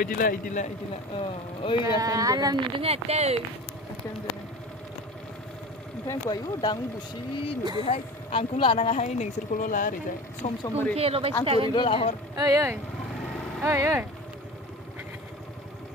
Idilah. Oh iya. Alam nudunya tuh. Kan kau itu dang busi nudu hai. Angku lah nang hai ning sirkulo lah reza. Som meri. Angku itu lahor. Oi.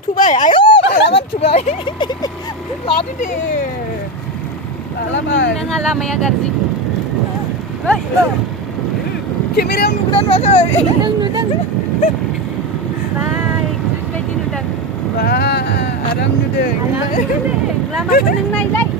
Tubai, ayo, alaman tubai. Lari deh. Alaman. Nang alam ya garzi. Kamera yang nudan pakai. Nudan. Baik, lagi nudan. Wah, aram nudan. Lama pun nang naik lagi.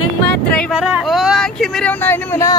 Nang ma driver. Oh, kamera yang naik ni mana?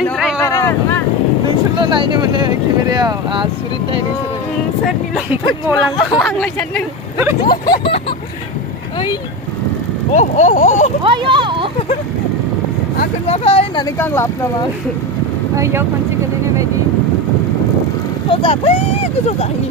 Nang driver ma. Nang solo naik ni mana kamera yang? Sulit ni sulit. Sir ni lompat ngolang lah nang. Oi. Oh. Ayo. Aku ngapain? Nanti kang lap nama. Ayo kunci kali ni bagi. Soja, aku soja ini.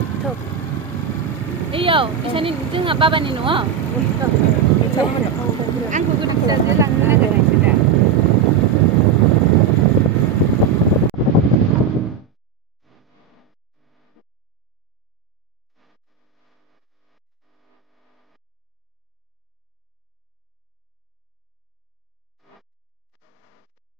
Iyo, isani jeung baba ni no. Angku guna saja lang na ganay sila.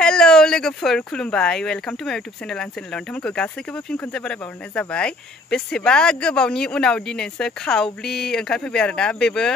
Hello, लोगोफोर खुलुमबाय welcome to माय YouTube channel आं channel नोंथांमोनखौ गासैखौबो फिन खनसे बारायबावनाय जाबाय बेसेबा गोबावनि उनाव दिनैसो खावब्लि ओंखारफैबाय आरोना बेबो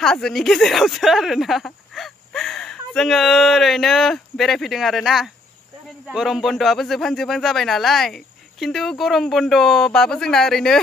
हाजोनि गेजेरावसो आरोना जोङो ओरैनो बेरायफैदों आरोना गरम बन्दआबो जोबहां जाबाय नालाय खिन्थु गरम बन्दबाबो जोंना ओरैनो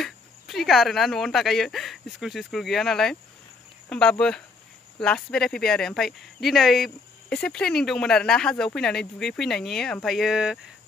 फ्रिखा आरोना न'आवनो थाखायो स्कुल गैया नालाय होमबाबो लास्ट बेरायफैबाय आरो ओमफ्राय दिनै एसे प्लेनिं दंमोन आरोना हाजोआव फैनानै दुगै फैनायनि ओमफ्रायो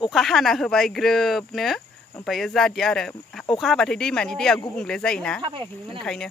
अखा हाना होबाय ग्रोबनो ओमफ्रायो जादिया आरो अखा हाबाथाय दैमानि दैया गुबुंले जायोना ओंखायनो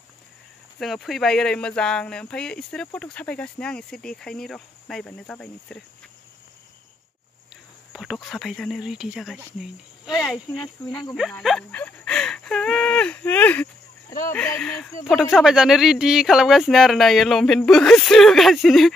जोङो फैबाय ओरै मोजांनो ओमफ्रायो इसोरो फट' साफायगासिनो आं एसे देखायनि र' नायबानो जाबाय नोंसोरो फट' साफायजानो रेडि जागासिनो ओइ आइथिंआ सुइनांगौमोन आरो फट' साफायजानो रेडि खालामगासिनो आरोना इयो लंपेन्ट बोगोस्रोगासिनो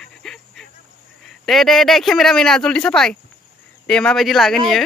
दे केमेरामेना जल्दी साफाय दे माबायदि लागोन इयो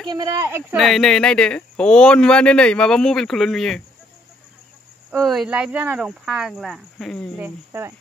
नै नायदो ह नुवानो नै माबा मबाइलखौल' नुयो ओइ लाइभ जाना दं फाग्ला दे जाबाय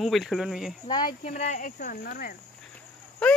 मबाइलखौल' नुयो लाइट केमेरा एक्सन नर्मेल ओइ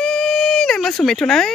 नै मोसौ मेथ'नाय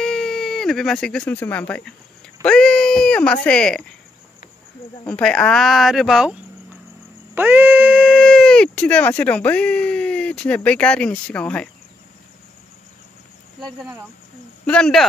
नै बे मासे गोसोमसोमा ओमफ्राय बै मासे ओमफ्राय आरोबाव बैथिंजाय मासे दं बैथिंजाय बै गारिनि सिगाङावहाय मोजां नुदो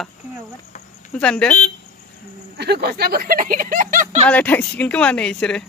मालाय थांसिगोन खोमा नै इसोरो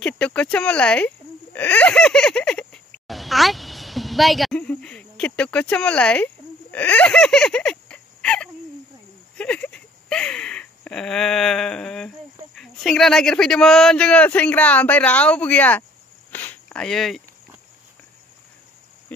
Ketuk mulai. Ketuk mulai. Sengra nagir fैदोंमोन जोङो सेंग्रा ओमफ्राय रावबो गैया आयै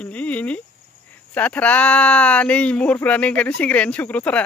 इनि जाथारा नै महरफोरानो ओंखायनो सेंग्रायानो सौग्रावथारा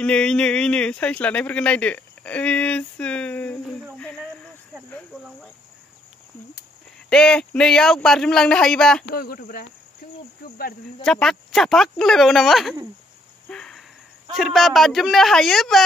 इनो साइज लानायफोरखौ नायदो दे नैयाव बारजुमलांनो हायोबा जापाक होनलायबावो नामा सोरबा बारजुमनो हायोबा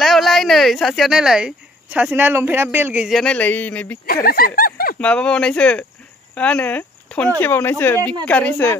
लाय नै सासेया नायलाय सासेना लंपेन्टआ बेल गैजाया नायलाय नै बिखारिसो माबाबावनायसो मा होनो थनखेबावनायसो बिखारिसो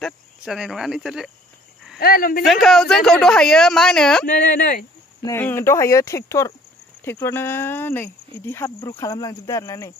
तात जानाय नङा नोंसोरो जोंखौ दहायो मा होनो दहायो ट्रेक्टरनो नै इदि हाब्रु खालामलांजोबदो आरोना नै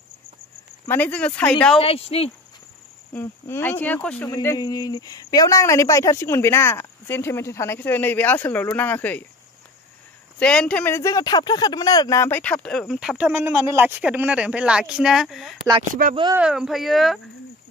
माने जोङो साइडआव आथिङा खस्थ' मोनदों बेयाव नांनानै बायथारसिगौमोन बेना जेन्थे मेन्थे थानायखौसो नैबे आसोलावल' नाङाखै जेन्थे मेन्थे जोङो थाबथाखादोंमोन आरो ना ओमफ्राय थाबथामानो माने लाखिखादोंमोन आरो ओमफ्राय लाखिबाबो ओमफ्रायो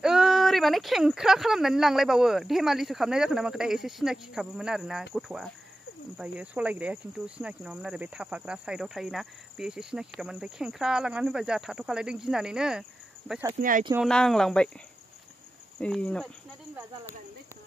ओरै माने खेंख्रा खालामनानै लांलायबावो धेमालिसो खालामनाय जाखो नामा दा एसे सिनाखिखाबोमोन आरो ना गथ'आ ओमफ्रायो सलायग्राया खिन्थु सिनाखि नङामोन आरो बे थाफाग्रा साइडआव थायोना बे एसे सिनाखिखामोन ओमफ्राय खेंख्रा लांनानै होबाय जोंहा थाथ'खालायदों गिनानैनो ओमफ्राय सासेनि आथिङाव नांलांबाय ओइनाव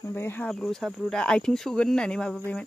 ओमफ्राय हाब्रु साब्रु दा आथिं सुगोन होननानै माबाबायमोन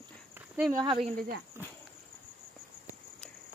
दैमायाव हाबहैगोन दे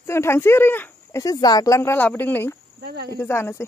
जों थांसै ओरैनो एसे जाग्लांग्रा लाबोदों नै बेखौ जानोसै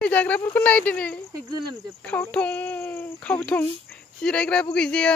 जाग्राफोरखौ नायदो नै खावथं जिरायग्राबो गैजाया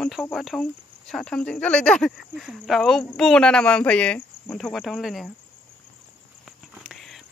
अन्थाव बाथाव साथामजों जालायदा रावबो अना नामा ओमफ्रायो अन्थाव बाथाव होनलायनाया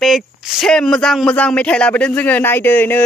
बेसे मोजां मेथाइ लाबोदों जोङो नायदो नै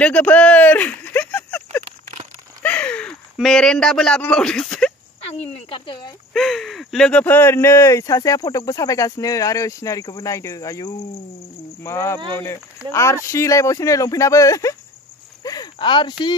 लोगोफोर मेरेन्दाबो लाबोबावदोंसो लोगोफोर नै सासेया फटकबो साफायगासिनो आरो सिनारिखौबो नायदो आयौ मा बुंबावनो आरसि लायबावसै नै लंपेन्टाबो आरसि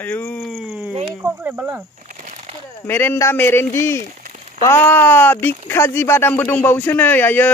आयौ मेरेन्दी बा बिखाजी बादामबो दंबावोसो नै आयौ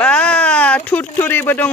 बा थुरथुरिबो दङ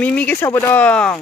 मिमि गेसावबो दं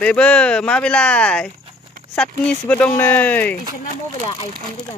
बेबो माबेलाय सातनिसबो दं नै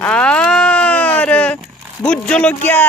आरो बुट जलकिया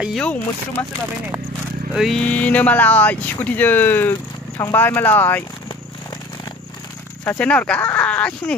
आयौ मोस्रोमासो लाबाय नै ओइनो मालाय स्कुटिजों थांबाय मालाय सासेया नाहरगासिनो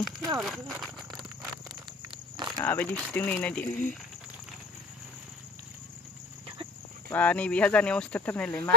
माबायदि फिसिदों नै नायदो बा नैबेहा जानायाव सिथारथारनायलाय मा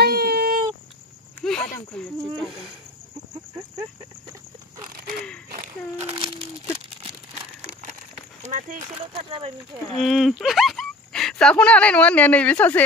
जाख'नो हानाय नङा होननाया नैबे सासे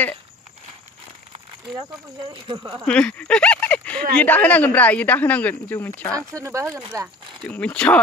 इयो दाहोनांगोनब्रा इयो दाहोनांगोन जों मिथिया जों मिथिया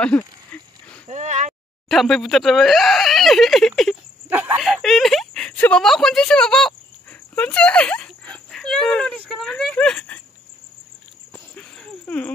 थाम्फै बुथारजाबाय सोबाबाव खनसे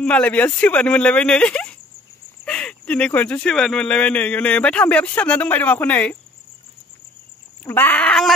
मालाय बेयाव सोबानो मोनलायबाय नै दिनै खनसे सोबानो मोनलायबाय नै ओमफ्राय थाम्फैयाबो सिथाबना दंबाय दं आखौ नै बांला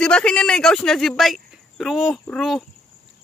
जोबाखैनो नै गावसिना जोब्बाय र'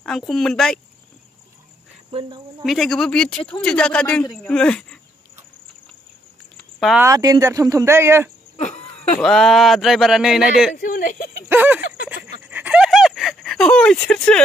आं खम मोनबाय मेथाइखौबो बियो थिगसे जाखादों बा देन्जार थम दै इयो बा ड्राइभारा नै नायदो सोरसो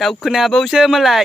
दावखोनाबावसो मालाय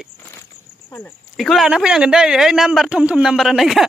बेखौ लाना फैनांगोन दै ओइ नाम्बार थम नाम्बारा नायगा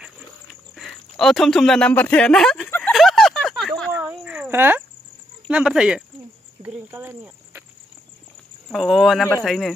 अ थम ना नाम्बार थायाना हा नाम्बार थायो ग्रीन कालारनिया अ नाम्बार थायोनो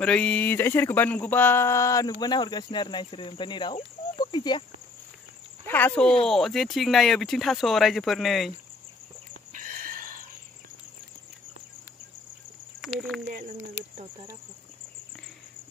ओरैजाय सोरखौबा नुगौबा नाहरगासिनो आरो ना इसोरो ओमफ्राय नै रावबो गैजाया थास' जेथिं नायो बिथिं थास' रायजोफोर नै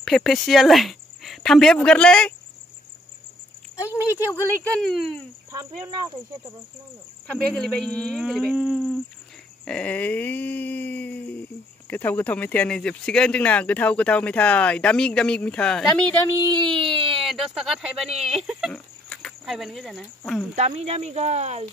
फेफेसियालाय थाम्फैया बुगारलै मेथायाव गोलैगोन थाम्फैयाव नाङाखै सेथाबावसो नांदों थाम्फैया गोलैबाय गोथाव मेथायानो जोबसिगोन जोंना गोथाव मेथाइ दामिक मेथाइ दामि 10 थाखा थाइबानि गोजाना दामि गाल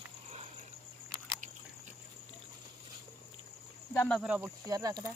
जाम्बाफोरावबो खिगार जाखोदा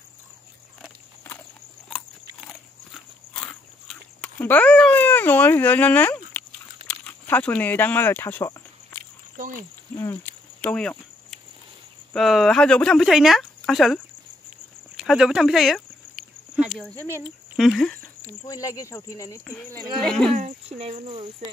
बै न'आव जिरायनानै थास' नेदां मालाय थास' दङ इयाव हाजोआवबो थाम्फै थायोना आसल हाजोआवबो थाम्फै थायो हाजोआवसो मेन एम्फौ एनला गेसाव थैनानै थायो खिनायबो नुबावोसो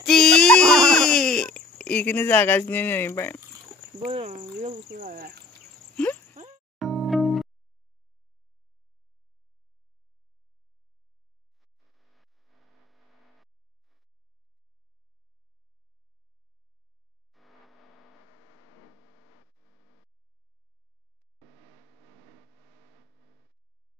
इखौनो जागासिनो नै ओमफ्राय